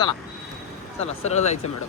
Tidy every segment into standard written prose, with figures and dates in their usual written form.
चला चला सरळ जायचं मॅडम.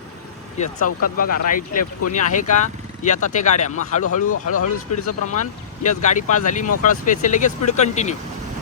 या चौकात बघा राईट लेफ्ट कोणी आहे का, येतात ते गाड्या. मग हळूहळू स्पीडचं प्रमाण. यस गाडी पास झाली, मोकळा स्पेस आहे, लगेच स्पीड कंटिन्यू.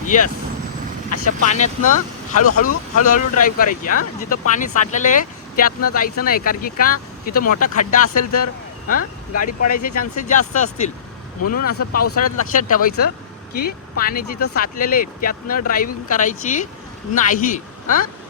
यस अशा पाण्यातनं हळूहळू ड्राईव्ह करायची. हां जिथं पाणी साठलेलं आहे त्यातनं जायचं नाही, कारण की का तिथं मोठा खड्डा असेल तर गाडी पडायचे चान्सेस जास्त असतील. म्हणून असं पावसाळ्यात लक्षात ठेवायचं की पाणी जिथं साचलेले आहे त्यातनं ड्रायव्हिंग करायची नाही.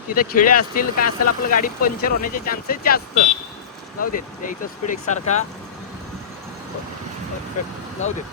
तिथं खिळे असतील काय असेल आपलं गाडी पंक्चर होण्याचे चान्सेस जास्त. जाऊ देत द्यायचं स्पीड एकसारखा. परफेक्ट जाऊ देत.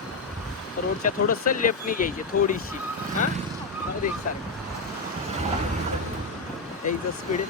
रोडच्या थोडंसं लेफ्टनी घ्यायची थोडीशी. जाऊ दे एकसारखं द्यायचं स्पीड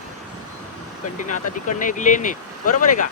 कंटिन्यू. आता तिकडनं एक लेन आहे बरोबर आहे का,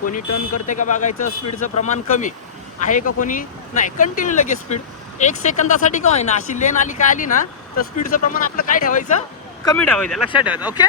कोणी टर्न करते का बघायचं. स्पीडचं प्रमाण कमी आहे का कोणी नाही, कंटिन्यू लगेच स्पीड. 1 सेकंदासाठी का होईना अशी लेन आली काय आली ना तर स्पीडचं प्रमाण आपलं काय ठेवायचं, कमी ठेवायचं, लक्षात ठेवायचं. ओके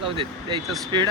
जाऊ देत द्यायचं स्पीड.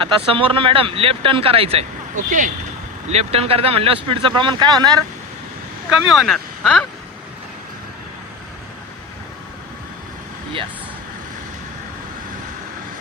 आता समोरनं मॅडम लेफ्ट टर्न करायचं आहे. ओके लेफ्ट टर्न करायचं म्हणल्यावर स्पीडचं प्रमाण काय होणार, कमी होणार. यस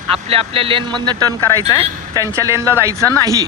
आपल्या लेनमधनं टर्न करायचं आहे, त्यांच्या लेनला जायचं नाही.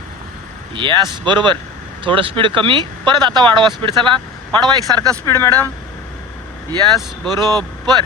यस बरोबर. थोडं स्पीड कमी, परत आता वाढवा स्पीड. चला वाढवा एकसारखं स्पीड मॅडम. यस बरोबर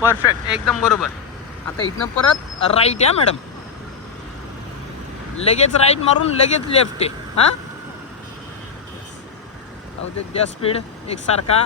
परफेक्ट एकदम बरोबर. आता इथनं परत राईट या मॅडम, लगेच राईट मारून लगेच लेफ्ट आहे. द्या स्पीड एकसारखा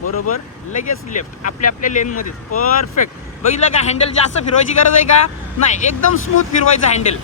बरोबर, लगेच लेफ्ट आपल्या लेनमध्ये. परफेक्ट. बघितलं का, हँडल जास्त फिरवायची गरज आहे का नाही, एकदम स्मूथ फिरवायचं हँडल.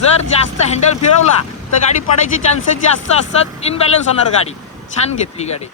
जर जास्त हँडल फिरवला तर गाडी पडायचे चान्सेस जास्त असतात, इनबॅलन्स होणार गाडी. छान घेतली गाडी.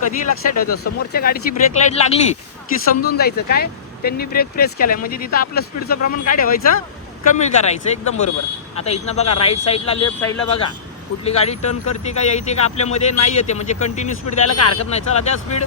कधी लक्षात ठेवायचं समोरच्या गाडीची ब्रेक लाईट लागली की समजून जायचं काय त्यांनी ब्रेक प्रेस केलाय, म्हणजे तिथं आपलं स्पीडचं प्रमाण काय ठेवायचं, कमी करायचं. एकदम बरोबर. आता इथनं बघा राईट साईडला लेफ्ट साईडला बघा कुठली गाडी टर्न करते का येते का आपल्यामध्ये नाही येते, म्हणजे कंटिन्यू स्पीड द्यायला काय हरकत नाही. चला द्या स्पीड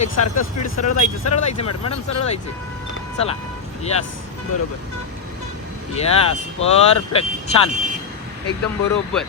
एकसारखं स्पीड. सरळ जायचं मॅडम सरळ जायचं. चला यस बरोबर. यस परफेक्ट छान एकदम बरोबर.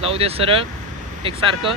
जाऊ दे सरळ एकसारखं.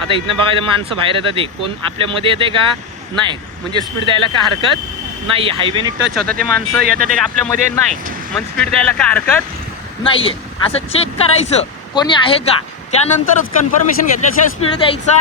आता इथनं बघायचं माणसं बाहेर येतात ते कोण आपल्यामध्ये येते का नाही, म्हणजे स्पीड द्यायला काय हरकत नाही. हायवेने टच होतं ते माणसं येतात ते आपल्यामध्ये नाही, म्हणजे स्पीड द्यायला काय हरकत नाही आहे. असं चेक करायचं कोणी आहे का, त्यानंतरच कन्फर्मेशन घेतल्याशिवाय स्पीड द्यायचा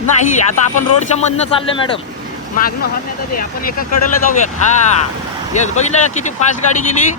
नाही. आता आपण रोडच्या मधनं चालले मॅडम, मागणं हॉर्न येतात ते, आपण एका कडेला जाऊयात. यस बघितलं का किती फास्ट गाडी गेली.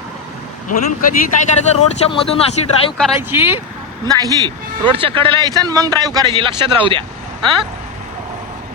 म्हणून कधी काय करायचं, रोडच्या मधून अशी ड्राईव्ह करायची नाही, रोडच्या कडेला यायचं आणि मग ड्राईव्ह करायची. लक्षात राहू द्या.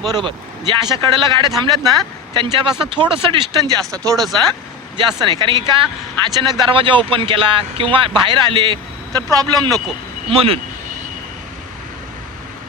बरोबर. ज्या अशा कडेला गाड्या थांबल्यात ना त्यांच्यापासून थोडंसं डिस्टन्स जास्त, थोडंसं जास्त नाही, कारण की का अचानक दरवाजा ओपन केला किंवा बाहेर आले तर प्रॉब्लेम नको म्हणून.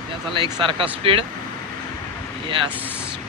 त्याचा एकसारखा स्पीड. यस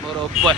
बरोबर.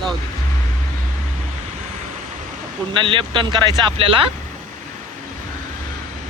लावू दे. पुन्हा लेफ्ट टर्न करायचा आपल्याला.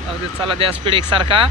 लावू दे. चला द्या स्पीड एकसारखा.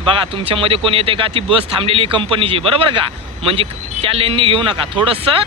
बघा तुमच्यामध्ये कोण येते का, ती बस थांबलेली कंपनीची बरोबर का, म्हणजे त्या लेननी घेऊ नका थोडंसं.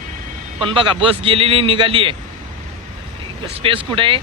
पण बघा बस गेलेली निघाली आहे, स्पेस कुठे आहे.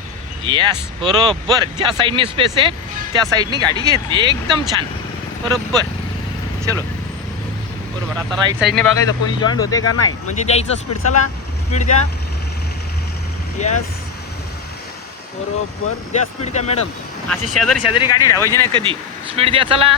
यस बरोबर. ज्या साईडनी स्पेस आहे त्या साईडनी गाडी घेतली. एकदम छान बरोबर. चलो बरोबर. आता राईट साईडने बघायचं कोणी जॉईंट होते का नाही, म्हणजे द्यायचं स्पीड. चला स्पीड द्या. यस बरोबर द्या स्पीड द्या मॅडम. अशी शेजारी गाडी ठेवायची नाही कधी, स्पीड द्या. चला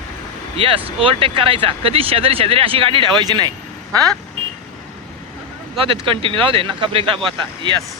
यस ओव्हरटेक करायचा, कधी शेजारी अशी गाडी ठेवायची नाही. जाऊ देत कंटिन्यू, जाऊ दे नका ब्रेक दाबवा आता. यस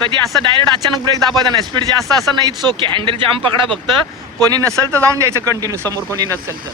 कधी असं डायरेक्ट अचानक ब्रेक दाबायचा नाही, स्पीड जास्त असं नाहीच. ओके हँडल जाम पकडा फक्त, कोणी नसेल तर जाऊन द्यायचं कंटिन्यू, समोर कोणी नसेल तर.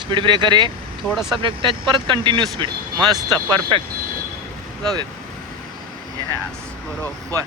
स्पीड ब्रेकर आहे, थोडासा ब्रेक टच, परत कंटिन्यू स्पीड. मस्त परफेक्ट. जाऊ देत. यस बरोबर.